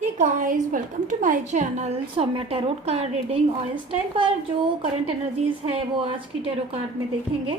Hey guys, welcome to my channel Saumya tarot card reading. और इस time पर जो करंट एनर्जीज है वो आज की टैरो कार्ड में देखेंगे।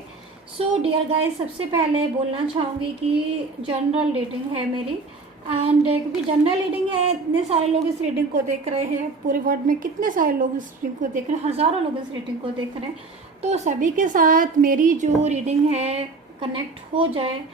सो डियर गाइस, सबसे पहले बोलना चाहूँगी कि जनरल रीडिंग है मेरी। एंड क्योंकि जनरल रीडिंग है, इतने सारे लोग इस रीडिंग को देख रहे हैं, पूरे वर्ल्ड में कितने सारे लोग इस रीडिंग को देख रहे हैं, हज़ारों लोग इस रीडिंग को देख रहे हैं। तो सभी के साथ मेरी जो रीडिंग है कनेक्ट हो जाए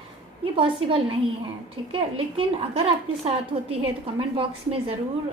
ये पॉसिबल नहीं है, ठीक है। लेकिन अगर आपके साथ होती है तो कमेंट बॉक्स में ज़रूर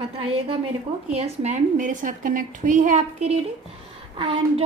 बताइएगा मेरे को कि यस मैम, मेरे साथ कनेक्ट हुई है आपकी रीडिंग। एंड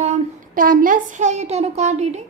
टाइमलेस है ये टैरो कार्ड रीडिंग,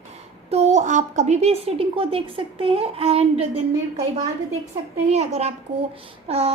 तो आप कभी भी इस रीडिंग को देख सकते हैं एंड दिन में कई बार भी देख सकते हैं। अगर आपको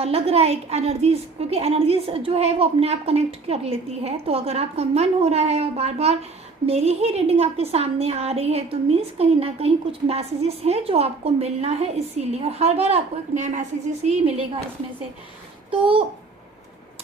लग रहा है कि एनर्जीज, क्योंकि एनर्जीज जो है वो अपने आप कनेक्ट कर लेती है, तो अगर आपका मन हो रहा है और बार बार मेरी ही रीडिंग आपके सामने आ रही है तो मीन्स कहीं ना कहीं कुछ मैसेजेस हैं जो आपको मिलना है, इसीलिए। और हर बार आपको एक नया मैसेजेस ही मिलेगा इसमें से। तो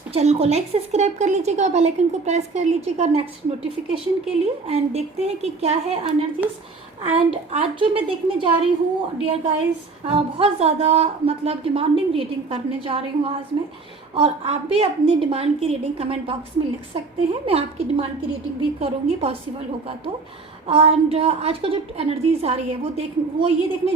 चैनल को लाइक सब्सक्राइब कर लीजिएगा, बेल आइकन को प्रेस कर लीजिएगा नेक्स्ट नोटिफिकेशन के लिए। एंड देखते हैं कि क्या है एनर्जीज। एंड आज जो मैं देखने जा रही हूँ डियर गाइस, बहुत ज़्यादा मतलब डिमांडिंग रीडिंग करने जा रही हूँ आज मैं। और आप भी अपनी डिमांड की रीडिंग कमेंट बॉक्स में लिख सकते हैं, मैं आपकी डिमांड की रीडिंग भी करूँगी पॉसिबल होगा तो। एंड आज का जो एनर्जीज आ रही है वो ये देखने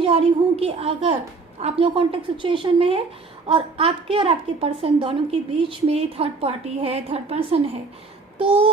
जा रही हूँ कि अगर आप नो कॉन्टेक्ट सिचुएशन में है और आपके पर्सन दोनों के बीच में थर्ड पार्टी है, थर्ड पर्सन है, तो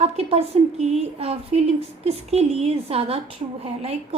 आपके पर्सन की फीलिंग्स किसके लिए ज़्यादा ट्रू है, लाइक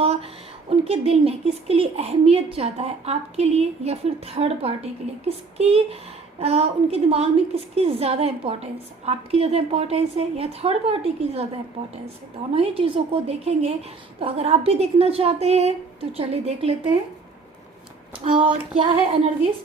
उनके दिल में किसके लिए अहमियत ज़्यादा है, आपके लिए या फिर थर्ड पार्टी के लिए, किसकी उनके दिमाग में किसकी ज़्यादा इम्पोर्टेंस, आपकी ज़्यादा इम्पोर्टेंस है या थर्ड पार्टी की ज़्यादा इम्पोर्टेंस है। दोनों ही चीज़ों को देखेंगे। तो अगर आप भी देखना चाहते हैं तो चलिए देख लेते हैं और क्या है एनर्जीज।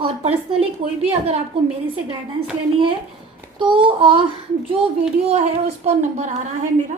और पर्सनली कोई भी अगर आपको मेरे से गाइडेंस लेनी है तो जो वीडियो है उस पर नंबर आ रहा है मेरा,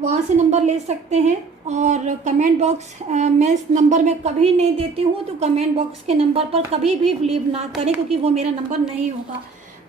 वहाँ से नंबर ले सकते हैं। और कमेंट बॉक्स मैं इस नंबर में कभी नहीं देती हूँ, तो कमेंट बॉक्स के नंबर पर कभी भी बिलीव ना करें, क्योंकि वो मेरा नंबर नहीं होगा।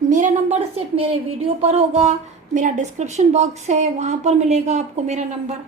मेरा नंबर सिर्फ मेरे वीडियो पर होगा, मेरा डिस्क्रिप्शन बॉक्स है वहाँ पर मिलेगा आपको मेरा नंबर,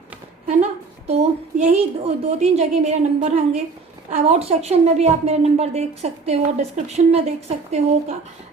है ना। तो यही दो तीन जगह मेरा नंबर होंगे। अबाउट सेक्शन में भी आप मेरा नंबर देख सकते हो, डिस्क्रिप्शन में देख सकते हो,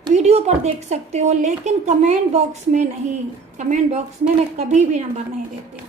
वीडियो पर देख सकते हो, लेकिन कमेंट बॉक्स में नहीं। कमेंट बॉक्स में मैं कभी भी नंबर नहीं देती हूँ।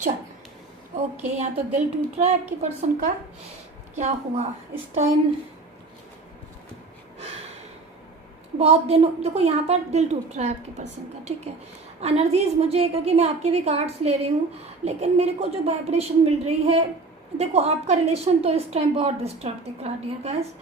चलो ओके, यहाँ तो दिल टूट रहा है आपके पर्सन का। क्या हुआ इस टाइम? बहुत दिन देखो, यहाँ पर दिल टूट रहा है आपके पर्सन का, ठीक है। एनर्जीज मुझे, क्योंकि मैं आपके भी कार्ड्स ले रही हूँ, लेकिन मेरे को जो वाइब्रेशन मिल रही है, देखो आपका रिलेशन तो इस टाइम बहुत डिस्टर्ब दिख रहा है डियर गाइस,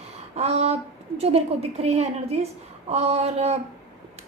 जो मेरे को दिख रही है एनर्जीज। और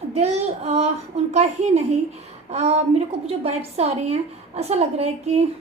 दिल उनका ही नहीं, मेरे को जो वाइब्स आ रही हैं, ऐसा लग रहा है कि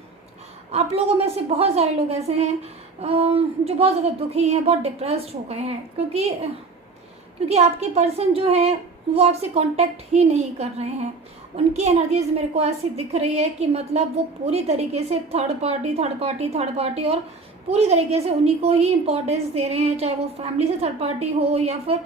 आप लोगों में से बहुत सारे लोग ऐसे हैं जो बहुत ज़्यादा दुखी हैं, बहुत डिप्रेस्ड हो गए हैं, क्योंकि आपके पर्सन जो है वो आपसे कांटेक्ट ही नहीं कर रहे हैं। उनकी एनर्जीज मेरे को ऐसी दिख रही है कि मतलब वो पूरी तरीके से थर्ड पार्टी और पूरी तरीके से उन्हीं को ही इम्पोर्टेंस दे रहे हैं, चाहे वो फैमिली से थर्ड पार्टी हो या फिर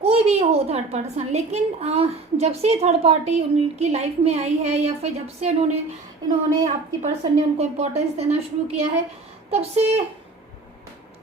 कोई भी हो थर्ड पर्सन। लेकिन जब से थर्ड पार्टी उनकी लाइफ में आई है या फिर जब से इन्होंने आपकी पर्सन ने उनको इम्पोर्टेंस देना शुरू किया है, तब से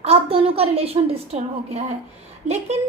आप दोनों का रिलेशन डिस्टर्ब हो गया है। लेकिन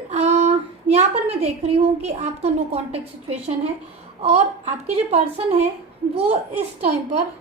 यहाँ पर मैं देख रही हूँ कि आपका नो कॉन्टेक्ट सिचुएशन है और आपके जो पर्सन है वो इस टाइम पर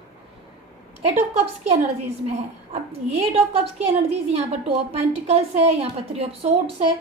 8 ऑफ कप्स की एनर्जीज में है। अब ये 8 ऑफ कप्स की एनर्जीज, यहाँ पर 2 ऑफ पेंटिकल्स है, यहाँ पर 3 ऑफ सोर्ड्स है।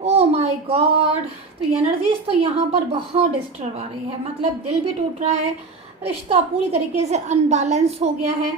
ओ माय गॉड, तो ये एनर्जीज तो यहाँ पर बहुत डिस्टर्ब आ रही है, मतलब दिल भी टूट रहा है, रिश्ता पूरी तरीके से अनबैलेंस हो गया है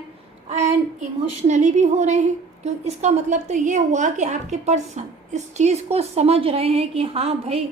एंड इमोशनली भी हो रहे हैं। तो इसका मतलब तो ये हुआ कि आपके पर्सन इस चीज़ को समझ रहे हैं कि हाँ भाई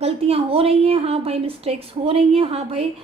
गलतियाँ हो रही हैं, हाँ भाई मिस्टेक्स हो रही हैं, हाँ भाई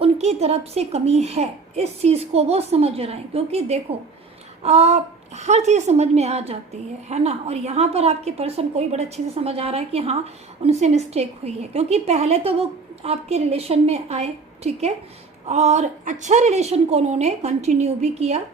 उनकी तरफ से कमी है, इस चीज़ को वो समझ रहे हैं। क्योंकि देखो हर चीज़ समझ में आ जाती है ना। और यहाँ पर आपके पर्सन को भी बड़े अच्छे से समझ आ रहा है कि हाँ उनसे मिस्टेक हुई है, क्योंकि पहले तो वो आपके रिलेशन में आए, ठीक है, और अच्छा रिलेशन को उन्होंने कंटिन्यू भी किया,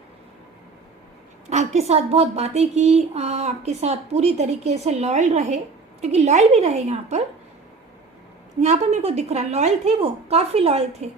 आपके साथ बहुत बातें की, आपके साथ पूरी तरीके से लॉयल रहे, क्योंकि लॉयल भी रहे। यहाँ पर मेरे को दिख रहा है लॉयल थे, वो काफ़ी लॉयल थे।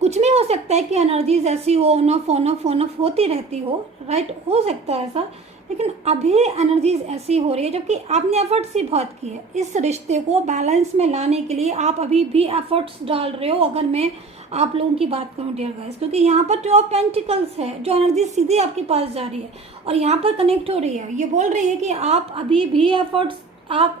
कुछ भी हो सकता है कि एनर्जीज ऐसी हो, ऑन ऑफ होती रहती हो, राइट, हो सकता है ऐसा, लेकिन अभी एनर्जीज ऐसी हो रही है जबकि आपने एफर्ट्स ही बहुत किए है इस रिश्ते को बैलेंस में लाने के लिए। आप अभी भी एफर्ट्स डाल रहे हो, अगर मैं आप लोगों की बात करूँ डियर गाइस, क्योंकि यहाँ पर 2 ऑफ पेंटिकल्स है, जो एनर्जी सीधी आपके पास जा रही है और यहाँ पर कनेक्ट हो रही है। ये बोल रही है कि आप अभी भी एफर्ट्स, आप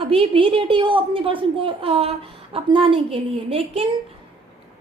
अभी भी रेडी हो अपने पर्सन को अपनाने के लिए, लेकिन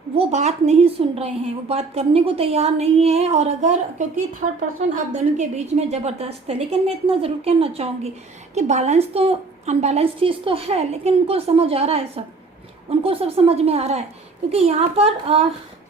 वो बात नहीं सुन रहे हैं, वो बात करने को तैयार नहीं है। और अगर, क्योंकि थर्ड पर्सन आप दोनों के बीच में ज़बरदस्त है, लेकिन मैं इतना ज़रूर कहना चाहूँगी कि बैलेंस तो, अनबैलेंस चीज़ तो है, लेकिन उनको समझ आ रहा है, सब उनको सब समझ में आ रहा है, क्योंकि यहाँ पर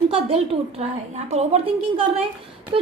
उनका दिल टूट रहा है, यहाँ पर ओवर थिंकिंग कर रहे हैं। तो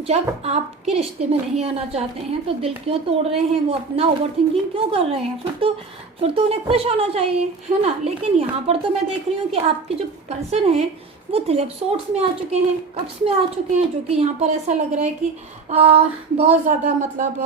जब आपके रिश्ते में नहीं आना चाहते हैं तो दिल क्यों तोड़ रहे हैं, वो अपना ओवर थिंकिंग क्यों कर रहे हैं? फिर तो उन्हें खुश होना चाहिए, है ना। लेकिन यहाँ पर तो मैं देख रही हूँ कि आपके जो पर्सन है वो 3 ऑफ सोर्ड्स में आ चुके हैं, कप्स में आ चुके हैं, जो कि यहाँ पर ऐसा लग रहा है कि बहुत ज़्यादा मतलब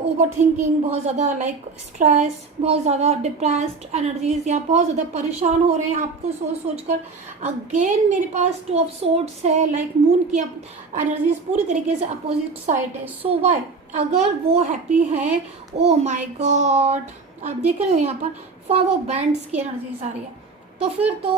ओवर थिंकिंग, बहुत ज़्यादा लाइक स्ट्रेस, बहुत ज़्यादा डिप्रेस्ड एनर्जीज, या बहुत ज़्यादा परेशान हो रहे हैं आपको सोच कर। अगेन मेरे पास 2 ऑफ सोर्ड्स है, लाइक मून की एनर्जीज पूरी तरीके से अपोजिट साइड है। सो वाई, अगर वो हैप्पी है, ओ माई गॉड, आप देख रहे हो यहाँ पर 5 ऑफ बैंड्स की एनर्जीज आ रही है। तो फिर तो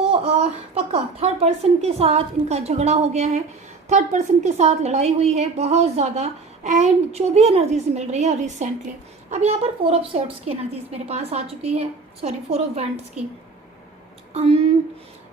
पक्का थर्ड पर्सन के साथ इनका झगड़ा हो गया है, थर्ड पर्सन के साथ लड़ाई हुई है बहुत ज़्यादा। एंड जो भी एनर्जीज मिल रही है रिसेंटली, अब यहाँ पर 4 ऑफ सोर्ड्स की एनर्जीज मेरे पास आ चुकी है, सॉरी 4 ऑफ बैंड्स की।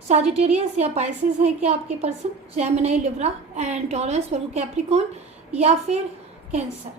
सजिटेरियस या पाइसेस है कि आपके person, Gemini, Libra and taurus, Virgo, Capricorn, या फिर कैंसर।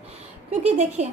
क्योंकि देखिए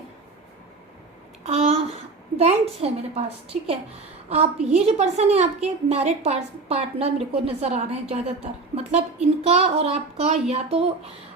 बैंड्स है मेरे पास, ठीक है। आप ये जो पर्सन है आपके मैरिड पार्टनर मेरे को नज़र आ रहे हैं ज़्यादातर, मतलब इनका और आपका या तो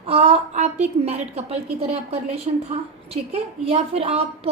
आप एक मैरिड कपल की तरह आपका रिलेशन था, ठीक है, या फिर आप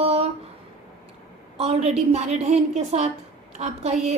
ऑलरेडी मैरिड हैं इनके साथ। आपका ये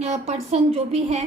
पर्सन जो भी है,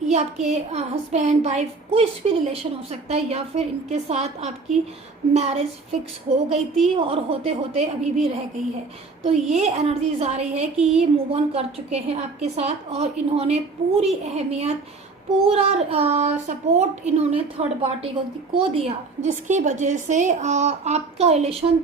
ये आपके हस्बैंड वाइफ कोई भी रिलेशन हो सकता है, या फिर इनके साथ आपकी मैरिज फिक्स हो गई थी और होते होते अभी भी रह गई है। तो ये एनर्जीज आ रही है कि ये मूव ऑन कर चुके हैं आपके साथ, और इन्होंने पूरी अहमियत, पूरा सपोर्ट इन्होंने थर्ड पार्टी को दिया, जिसकी वजह से आपका रिलेशन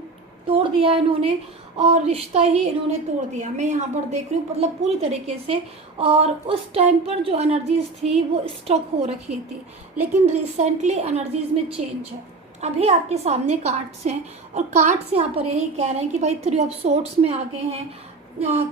तोड़ दिया इन्होंने, और रिश्ता ही इन्होंने तोड़ दिया। मैं यहाँ पर देख रही हूँ मतलब पूरी तरीके से। और उस टाइम पर जो एनर्जीज थी वो स्टक हो रखी थी, लेकिन रिसेंटली एनर्जीज में चेंज है। अभी आपके सामने कार्ड्स हैं, और कार्ड्स यहाँ पर यही कह रहे हैं कि भाई 3 ऑफ सोर्ड्स में आ गए हैं,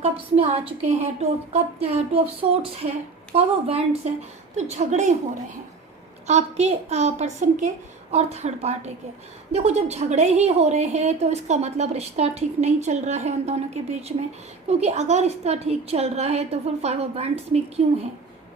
कप्स में आ चुके हैं, 2 ऑफ सोर्ड्स है, 5 ऑफ वैंड्स है। तो झगड़े हो रहे हैं आपके पर्सन के और थर्ड पार्टी के। देखो, जब झगड़े ही हो रहे हैं तो इसका मतलब रिश्ता ठीक नहीं चल रहा है उन दोनों के बीच में, क्योंकि अगर रिश्ता ठीक चल रहा है तो फिर 5 ऑफ वैंड्स में क्यों है?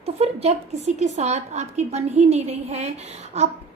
तो फिर जब किसी के साथ आपकी बन ही नहीं रही है,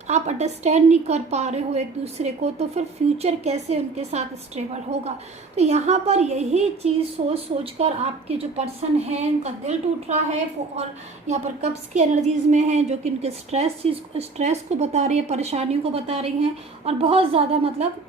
आप अंडरस्टैंड नहीं कर पा रहे हो एक दूसरे को, तो फिर फ्यूचर कैसे उनके साथ स्टेबल होगा? तो यहाँ पर यही चीज़ सोच कर आपके जो पर्सन हैं उनका दिल टूट रहा है वो, और यहाँ पर कप्स की एनर्जीज में है जो कि उनके स्ट्रेस को बता रही है, परेशानियों को बता रही हैं, और बहुत ज़्यादा मतलब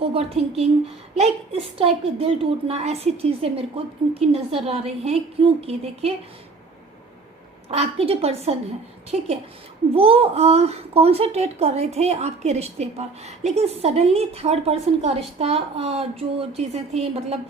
ओवर थिंकिंग, लाइक इस टाइप के दिल टूटना, ऐसी चीज़ें मेरे को उनकी नज़र आ रही हैं। क्योंकि देखिए, आपके जो पर्सन है, ठीक है, वो कॉन्सेंट्रेट कर रहे थे आपके रिश्ते पर, लेकिन सडनली थर्ड पर्सन का रिश्ता, जो चीज़ें थी मतलब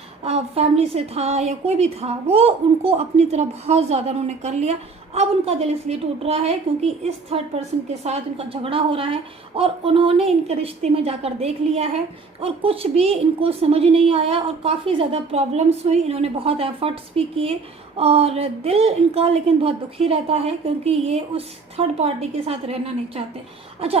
फैमिली से था या कोई भी था, वो उनको अपनी तरफ बहुत ज़्यादा उन्होंने कर लिया। अब उनका दिल इसलिए टूट रहा है क्योंकि इस थर्ड पर्सन के साथ उनका झगड़ा हो रहा है, और उन्होंने इनके रिश्ते में जाकर देख लिया है, और कुछ भी इनको समझ नहीं आया, और काफ़ी ज़्यादा प्रॉब्लम्स हुई। इन्होंने बहुत एफर्ट्स भी किए, और दिल इनका लेकिन बहुत दुखी रहता है क्योंकि ये उस थर्ड पार्टी के साथ रहना नहीं चाहते। अच्छा,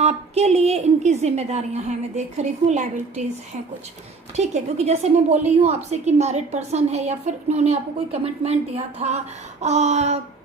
आपके लिए इनकी जिम्मेदारियां हैं, मैं देख रही हूँ, लायबिलिटीज़ हैं कुछ, ठीक है, क्योंकि जैसे मैं बोल रही हूँ आपसे कि मैरिड पर्सन है, या फिर इन्होंने आपको कोई कमिटमेंट दिया था,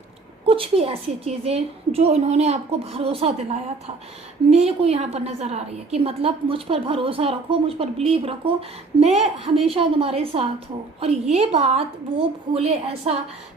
कुछ भी ऐसी चीज़ें जो इन्होंने आपको भरोसा दिलाया था, मेरे को यहाँ पर नज़र आ रही है कि मतलब मुझ पर भरोसा रखो, मुझ पर बिलीव रखो, मैं हमेशा तुम्हारे साथ हूँ। और ये बात वो भूले ऐसा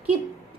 कि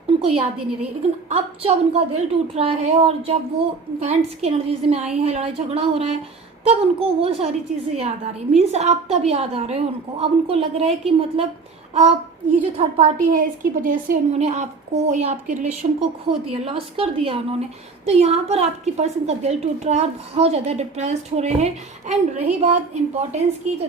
उनको याद ही नहीं रही। लेकिन अब जब उनका दिल टूट रहा है, और जब वो बैंड्स की एनर्जीज में आई है, लड़ाई झगड़ा हो रहा है, तब उनको वो सारी चीज़ें याद आ रही। मीन्स आप तब याद आ रहे हो उनको। अब उनको लग रहा है कि मतलब आप ये जो थर्ड पार्टी है इसकी वजह से उन्होंने आपको या आपके रिलेशन को खो दिया, लॉस कर दिया उन्होंने। तो यहाँ पर आपकी पर्सन का दिल टूट रहा है और बहुत ज़्यादा डिप्रेस्ड हो रहे हैं। एंड रही बात इम्पोर्टेंस की, तो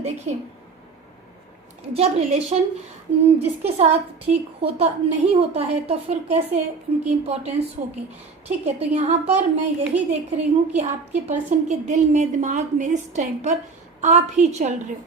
देखिए जब रिलेशन जिसके साथ ठीक होता नहीं होता है तो फिर कैसे उनकी इम्पोर्टेंस होगी, ठीक है। तो यहाँ पर मैं यही देख रही हूँ कि आपके पर्सन के दिल में, दिमाग में इस टाइम पर आप ही चल रहे हो,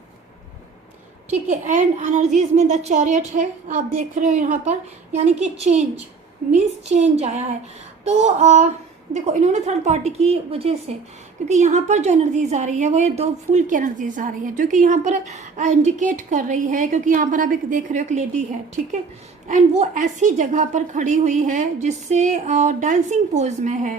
ठीक है। एंड एनर्जीज में द चैरियट है, आप देख रहे हो यहाँ पर, यानी कि चेंज मीन्स चेंज आया है। तो देखो इन्होंने थर्ड पार्टी की वजह से, क्योंकि यहाँ पर जो एनर्जीज आ रही है वो ये 2 फूल की एनर्जीज आ रही है जो कि यहाँ पर इंडिकेट कर रही है, क्योंकि यहाँ पर आप एक देख रहे हो एक लेडी है, ठीक है। एंड वो ऐसी जगह पर खड़ी हुई है जिससे डांसिंग पोज में है,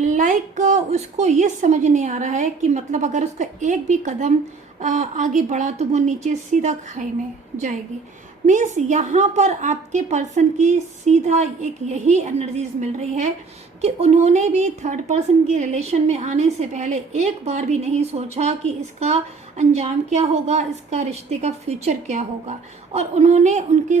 लाइक उसको ये समझ नहीं आ रहा है कि मतलब अगर उसका एक भी कदम आगे बढ़ा तो वो नीचे सीधा खाई में जाएगी। मीन्स यहाँ पर आपके पर्सन की सीधा एक यही एनर्जीज मिल रही है कि उन्होंने भी थर्ड पर्सन की रिलेशन में आने से पहले एक बार भी नहीं सोचा कि इसका अंजाम क्या होगा, इसका रिश्ते का फ्यूचर क्या होगा, और उन्होंने उनके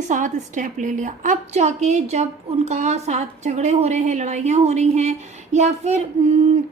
साथ स्टेप ले लिया। अब जाके जब उनका साथ झगड़े हो रहे हैं, लड़ाइयाँ हो रही हैं, या फिर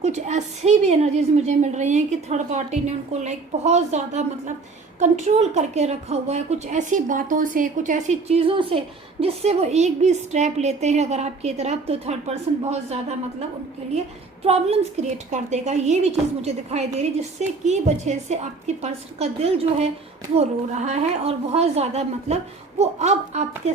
कुछ ऐसी भी एनर्जीज मुझे मिल रही हैं कि थर्ड पार्टी ने उनको लाइक बहुत ज़्यादा मतलब कंट्रोल करके रखा हुआ है, कुछ ऐसी बातों से, कुछ ऐसी चीज़ों से जिससे वो एक भी स्टेप लेते हैं अगर आपकी तरफ, तो थर्ड पर्सन बहुत ज़्यादा मतलब उनके लिए प्रॉब्लम्स क्रिएट कर देगा। ये भी चीज़ मुझे दिखाई दे रही, जिससे की वजह से आपके पर्सन का दिल जो है वो रो रहा है और बहुत ज़्यादा मतलब वो अब आपके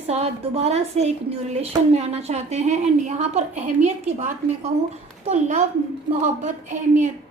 साथ दोबारा से एक न्यू रिलेशन में आना चाहते हैं। एंड यहाँ पर अहमियत की बात मैं कहूँ तो लव, मोहब्बत, अहमियत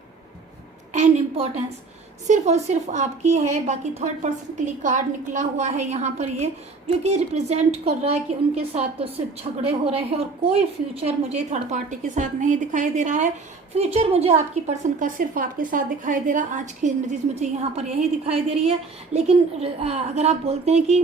एंड इम्पोर्टेंस सिर्फ और सिर्फ आपकी है। बाकी थर्ड पर्सन के लिए कार्ड निकला हुआ है यहाँ पर ये, जो कि रिप्रेजेंट कर रहा है कि उनके साथ तो सिर्फ झगड़े हो रहे हैं और कोई फ्यूचर मुझे थर्ड पार्टी के साथ नहीं दिखाई दे रहा है। फ्यूचर मुझे आपकी पर्सन का सिर्फ आपके साथ दिखाई दे रहा है। आज की एनर्जीज मुझे यहाँ पर यही दिखाई दे रही है। लेकिन अगर आप बोलते हैं कि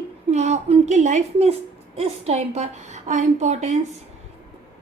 उनकी लाइफ में इस टाइम पर इम्पोर्टेंस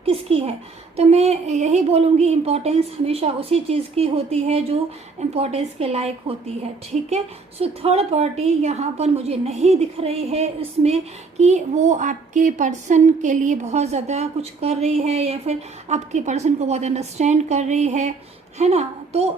किसकी है, तो मैं यही बोलूँगी इम्पोर्टेंस हमेशा उसी चीज़ की होती है जो इम्पोर्टेंस के लायक होती है, ठीक है। सो थर्ड पार्टी यहाँ पर मुझे नहीं दिख रही है इसमें कि वो आपके पर्सन के लिए बहुत ज़्यादा कुछ कर रही है या फिर आपके पर्सन को बहुत अंडरस्टैंड कर रही है ना। तो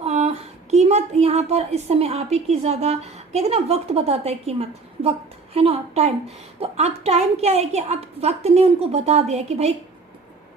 कीमत यहाँ पर इस समय आप ही की ज़्यादा, कहते हैं ना वक्त बताता है कीमत, वक्त है ना, टाइम। तो आप टाइम क्या है कि आप वक्त ने उनको बता दिया कि भाई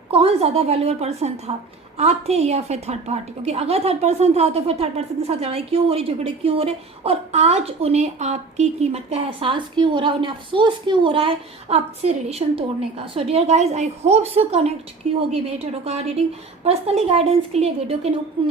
कौन ज़्यादा वैल्यूएबल पर्सन था, आप थे या फिर थर्ड पार्टी। क्योंकि अगर थर्ड पर्सन था तो फिर थर्ड पर्सन के साथ लड़ाई क्यों हो रही, झगड़े क्यों हो रहे, और आज उन्हें आपकी कीमत का एहसास क्यों हो रहा है, उन्हें अफसोस क्यों हो रहा है आपसे रिलेशन तोड़ने का। So dear guys, I hope so connect की होगी मेरी tarot card reading. Personally guidance के लिए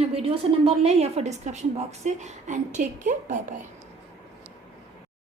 वीडियो से नंबर लें या फिर डिस्क्रिप्शन बॉक्स से। And take care, bye bye.